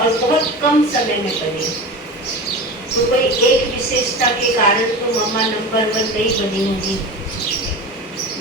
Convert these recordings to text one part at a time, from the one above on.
और बहुत कम समय में बनी। तो कोई एक विशेषता के कारण तो मम्मा नंबर 1 नहीं बनी होगी।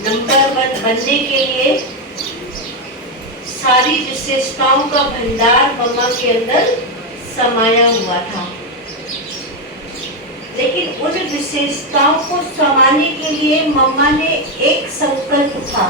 नंबर 1 बनने के लिए सारी विशेषताओं का भंडार मम्मा के अंदर समाया हुआ था, लेकिन उन विशेषताओं को समाने के लिए मम्मा ने एक संकल्प था,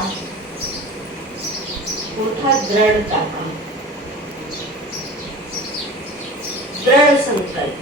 वो था दृढ़ता का। दृढ़ संकल्प।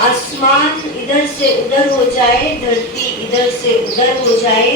आसमान इधर से उधर हो जाए, धरती इधर से उधर हो जाए,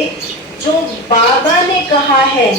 जो बाबा ने कहा है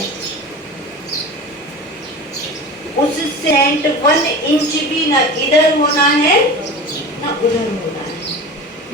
उससे 1 इंच भी ना इधर होना है ना उधर होना है।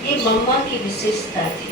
ये मम्मा की विशेषता थी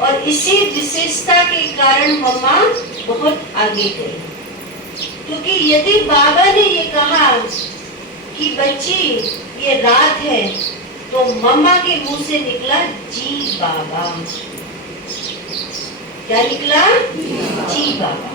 और इसी विशेषता के कारण मम्मा बहुत आगे गई। क्योंकि यदि बाबा ने ये कहा कि बच्ची ये रात है, तो मम्मा के मुंह से निकला जी बाबा। क्या निकला? जी बाबा।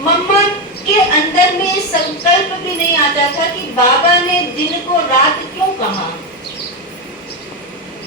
मम्मा के अंदर में संकल्प भी नहीं आता था कि बाबा ने दिन को रात क्यों कहा।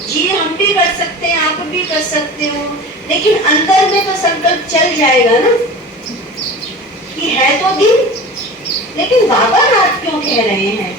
जी हम भी कर सकते हैं, आप भी कर सकते हो, लेकिन अंदर में तो संकल्प चल जाएगा ना कि है तो दिन, लेकिन बाबा रात क्यों कह रहे हैं।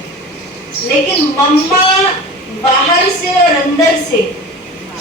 लेकिन मम्मा बाहर से और अंदर से,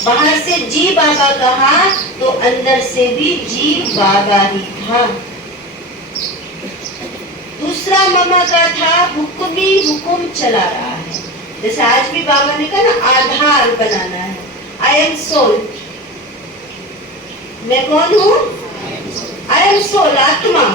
बाहर से जी बाबा कहा तो अंदर से भी जी बाबा ही था। दूसरा मम्मा का था हुक्म ही हुक्म चला रहा है। जैसे आज भी बाबा ने कहा ना आधार बनाना है। I am soul. मैं कौन हूँ? आई एम सोल, आत्मा।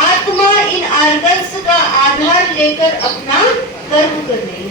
आत्मा इन आर्गन्स का आधार लेकर अपना कर्म कर रही है।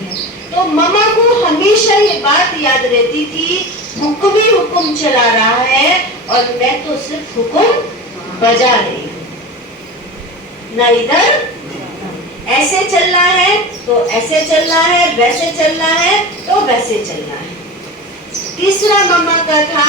तो मम्मा को हमेशा ये बात याद रहती थी, हुक्म ही हुक्म चला रहा है और मैं तो सिर्फ हुक्म बजा रही हूँ। ना इधर ऐसे चलना है तो ऐसे चलना है, वैसे चलना है तो वैसे चलना है। तीसरा मम्मा का था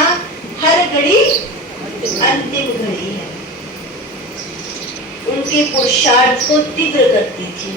हर घड़ी अंतिम घड़ी है। उनके पुरुषार्थ को तीव्र करती थी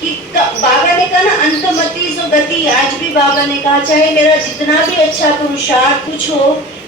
कि बाबा ने कहा ना अंतमति जो गति। आज भी बाबा ने कहा चाहे मेरा जितना भी अच्छा पुरुषार्थ कुछ हो,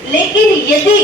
लेकिन यदि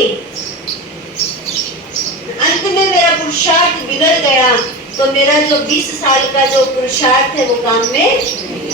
अंत में मेरा पुरुषार्थ बिगड़ गया तो मेरा जो 20 साल का जो पुरुषार्थ है वो काम में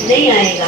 नहीं आएगा।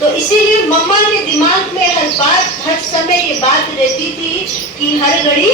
तो इसीलिए मम्मा के दिमाग में हर समय ये बात रहती थी कि हर घड़ी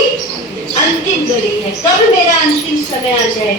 अंतिम घड़ी है, कब मेरा अंतिम समय आ जाए।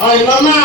और मम्मा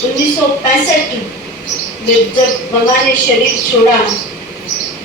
1965 में जब मम्मा ने शरीर छोड़ा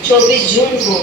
24 जून को,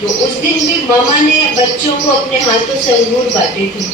तो उस दिन भी मम्मा ने बच्चों को अपने हाथों से अंगूर बांटे थे।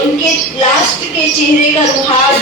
उनके लास्ट के चेहरे का रुहान,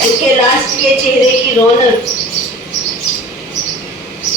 उनके लास्ट के चेहरे की रौनक,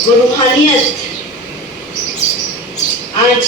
वो रूहानियत आज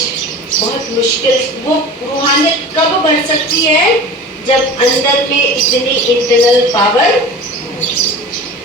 बहुत मुश्किल। वो रूहानियत कब बढ़ सकती है? जब अंदर में इतनी इंटरनल पावर।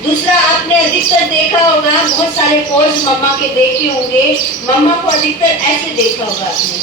दूसरा, आपने अधिकतर देखा होगा, बहुत सारे पोज मम्मा के देखे होंगे, मम्मा को अधिकतर ऐसे देखा होगा आपने।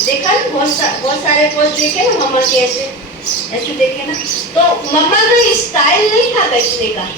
देखा ना, बहुत सारे पोज देखे ना मम्मा के, ऐसे देखे ना। तो मम्मा का स्टाइल नहीं था बैठने का।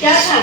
क्या था?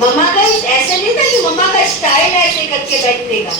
मम्मा का ऐसे नहीं था कि मम्मा का स्टाइल ऐसे करके बैठने का।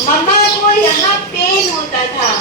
मम्मा को यहाँ पेन होता था।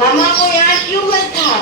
मम्मा को यहाँ ट्यूमर था,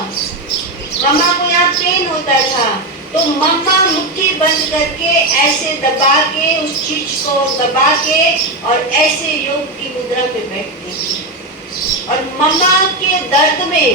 मम्मा को यहाँ पेन होता था। तो मम्मा मुट्ठी बंद करके ऐसे दबा के, उस चीज को दबा के और ऐसे योग की मुद्रा में बैठती थी। और मम्मा के दर्द में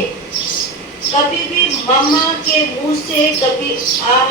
कभी भी मम्मा के मुंह से कभी आह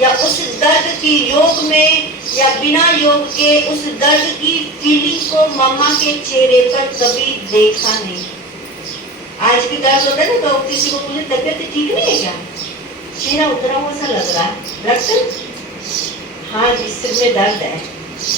या उस दर्द की योग में या बिना योग के उस दर्द की फीलिंग को मम्मा के चेहरे पर कभी देखा नहीं। आज भी दर्द होता है ना, तो किसी को बोले तबियत ठीक नहीं है क्या, चेहरा उतरा हुआ सा लग रहा है, रखते हाँ जिस सिर में दर्द है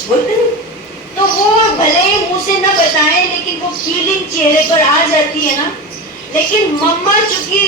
बोलते ना, तो वो भले मुंह से ना बताएं लेकिन वो फीलिंग चेहरे पर आ जाती है ना। लेकिन मम्मा चूंकि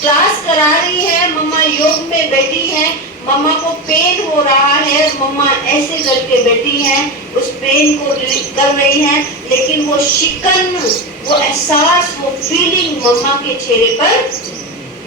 क्लास करा रही है, मम्मा योग में बैठी है, मम्मा को पेन हो रहा है, मम्मा ऐसे करके बैठी है, उस पेन को कर रही है, लेकिन वो शिकन, वो एहसास, वो फीलिंग मम्मा के चेहरे पर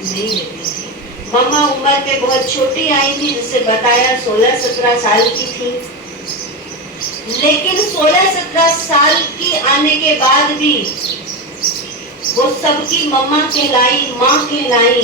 नहीं रहती थी। मम्मा उम्र में बहुत छोटी आई थी, जिसे बताया 16-17 साल की थी, लेकिन 16-17 साल की आने के बाद भी वो सबकी मम्मा कहलाई, माँ कहलाई।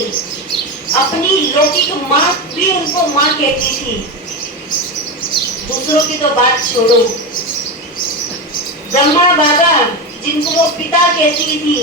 अपनी लौकिक माँ भी उनको माँ कहती थी, दूसरों की तो बात छोड़ो। ब्रह्मा बाबा जिनको वो पिता कहती थी,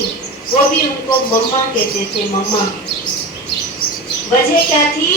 वो भी उनको मम्मा कहते थे, मम्मा। वजह क्या थी?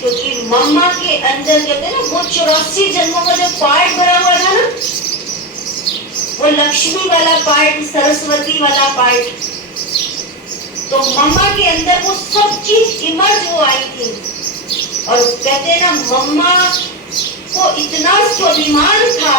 क्योंकि मम्मा के अंदर कहते हैं ना, वो 84 जन्मों का जो पार्ट भरा हुआ था ना, वो लक्ष्मी वाला पार्ट, सरस्वती वाला पार्ट, तो मम्मा के अंदर वो सब चीज इमर्ज हो आई थी। और कहते हैं ना, मम्मा को इतना स्वाभिमान था,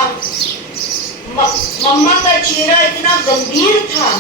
मम्मा का चेहरा इतना गंभीर था,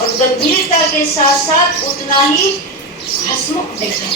और गंभीरता के साथ साथ उतना ही हंसमुख दिखा।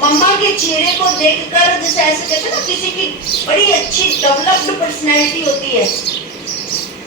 मम्मा के चेहरे को देखकर जैसे ऐसे कहते हैं ना, किसी की बड़ी अच्छी डेवलप्ड पर्सनैलिटी होती है,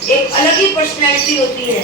एक अलग ही पर्सनैलिटी होती है,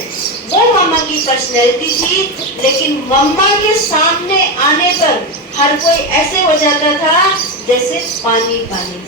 वो मम्मा की पर्सनैलिटी थी। लेकिन मम्मा के सामने आने पर हर कोई ऐसे हो जाता था जैसे पानी पानी।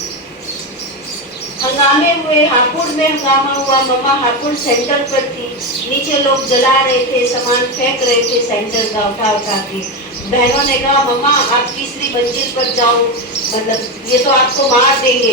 हंगामे हुए, हापुड़ में हंगामा हुआ, मम्मा हापुड़ सेंटर पर थी, नीचे लोग जला रहे थे, सामान फेंक रहे थे सेंटर का उठा उठा के। बहनों ने कहा, मम्मा आप तीसरी मंजिल पर जाओ, मतलब ये तो आपको मार देंगे।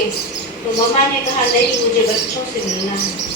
तो मम्मा ने कहा, नहीं, मुझे बच्चों से मिलना है।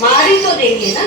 मार ही तो देंगे ना,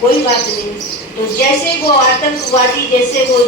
कोई बात नहीं। तो जैसे वो आतंकवादी, जैसे वो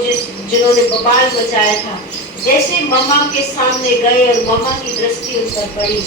जिन्होंने बवाल मचाया था, जैसे मम्मा के सामने गए और मम्मा की दृष्टि उन पर पड़ी,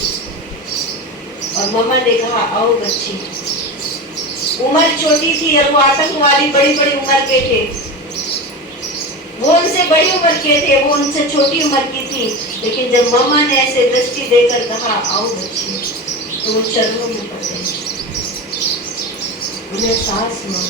और मम्मा ने कहा, आओ बच्ची। उम्र छोटी थी और वो आतंकवादी बड़ी बड़ी उम्र के थे, वो उनसे बड़ी उम्र के थे, वो उनसे छोटी उम्र की थी। लेकिन जब मम्मा ने ऐसे दृष्टि देकर कहा, आओ बच्ची, तो वो चरणों में पड़ गई, उन्हें सांस हुआ।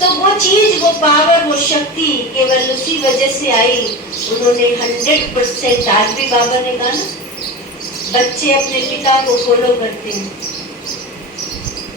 तो वो चीज, वो पावर, वो शक्ति केवल उसी वजह से आई। उन्होंने 100%, आज भी बाबा ने कहा ना, बच्चे अपने पिता को फॉलो करते हैं,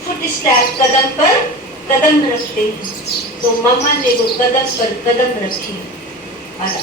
फुट स्टेप, कदम पर कदम रखते हैं। तो मम्मा ने वो कदम पर कदम रखी और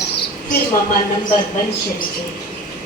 फिर मम्मा नंबर 1 चली गई।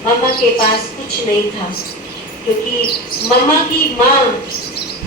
मम्मा के पास कुछ नहीं था, क्योंकि मम्मा की माँ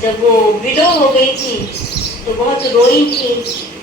जब वो विडो हो गई थी तो बहुत रोई थी,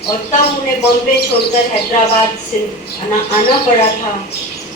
और तब उन्हें बॉम्बे छोड़कर हैदराबाद से आना पड़ा था।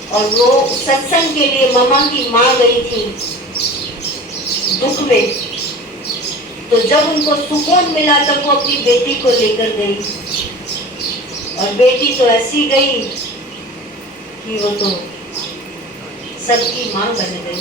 और वो सत्संग के लिए मम्मा की माँ गई थी दुख में। तो जब उनको सुकून मिला तब वो अपनी बेटी को लेकर गई, और बेटी तो ऐसी गई कि वो तो सबकी माँ बन गई।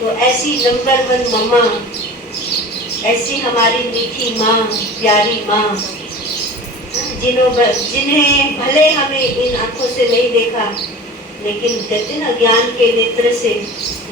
तो ऐसी नंबर 1 मम्मा, ऐसी हमारी मीठी माँ, प्यारी माँ, जिन्हें भले हमें इन आंखों से नहीं देखा, लेकिन कहते ना, ज्ञान के नेत्र से,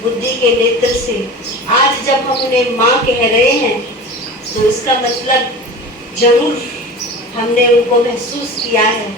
बुद्धि के नेत्र से आज जब हम उन्हें माँ कह रहे हैं, तो इसका मतलब जरूर हमने उनको महसूस किया है।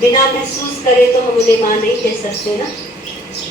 बिना महसूस करे तो हम उन्हें माँ नहीं कह सकते ना।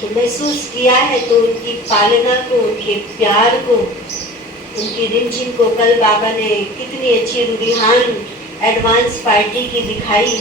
तो महसूस किया है, तो उनकी पालना को, उनके प्यार को, उनकी रिमझिम को कल बाबा ने कितनी अच्छी रुझान एडवांस पार्टी की दिखाई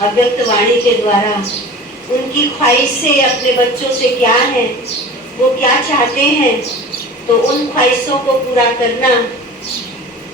अव्यक्त वाणी के द्वारा। उनकी ख्वाहिशें अपने बच्चों से क्या है, वो क्या चाहते हैं, तो उन ख्वाहिशों को पूरा करना,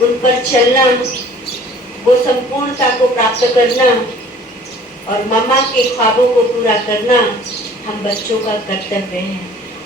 उन पर चलना, वो संपूर्णता को प्राप्त करना और मम्मा के ख्वाबों को पूरा करना हम बच्चों का कर्तव्य है।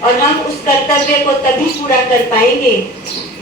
और हम उस कर्तव्य को तभी पूरा कर पाएंगे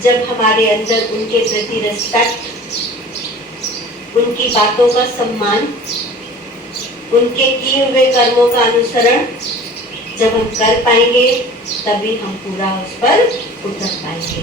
जब हमारे अंदर उनके प्रति रिस्पेक्ट, उनकी बातों का सम्मान, उनके किए हुए कर्मों का अनुसरण जब हम कर पाएंगे तभी हम पूरा उस पर उतर पाएंगे,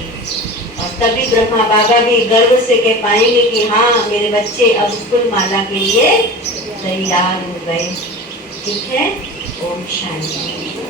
और तभी ब्रह्मा बाबा भी गर्व से कह पाएंगे कि हाँ मेरे बच्चे अब फूल माला के लिए तैयार हो गए। ठीक है, ओम शांति।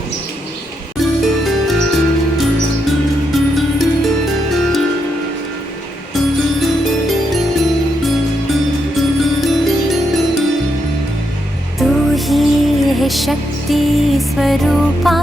शक्ति स्वरूपा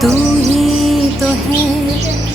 तू ही तो है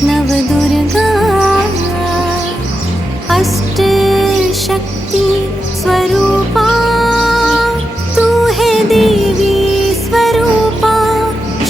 नव दुर्गा, अष्ट शक्ति स्वरूपा तू है देवी स्वरूपा,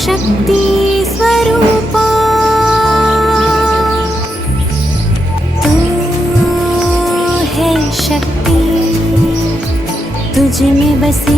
शक्ति स्वरूपा तू है शक्ति, तुझ में बसी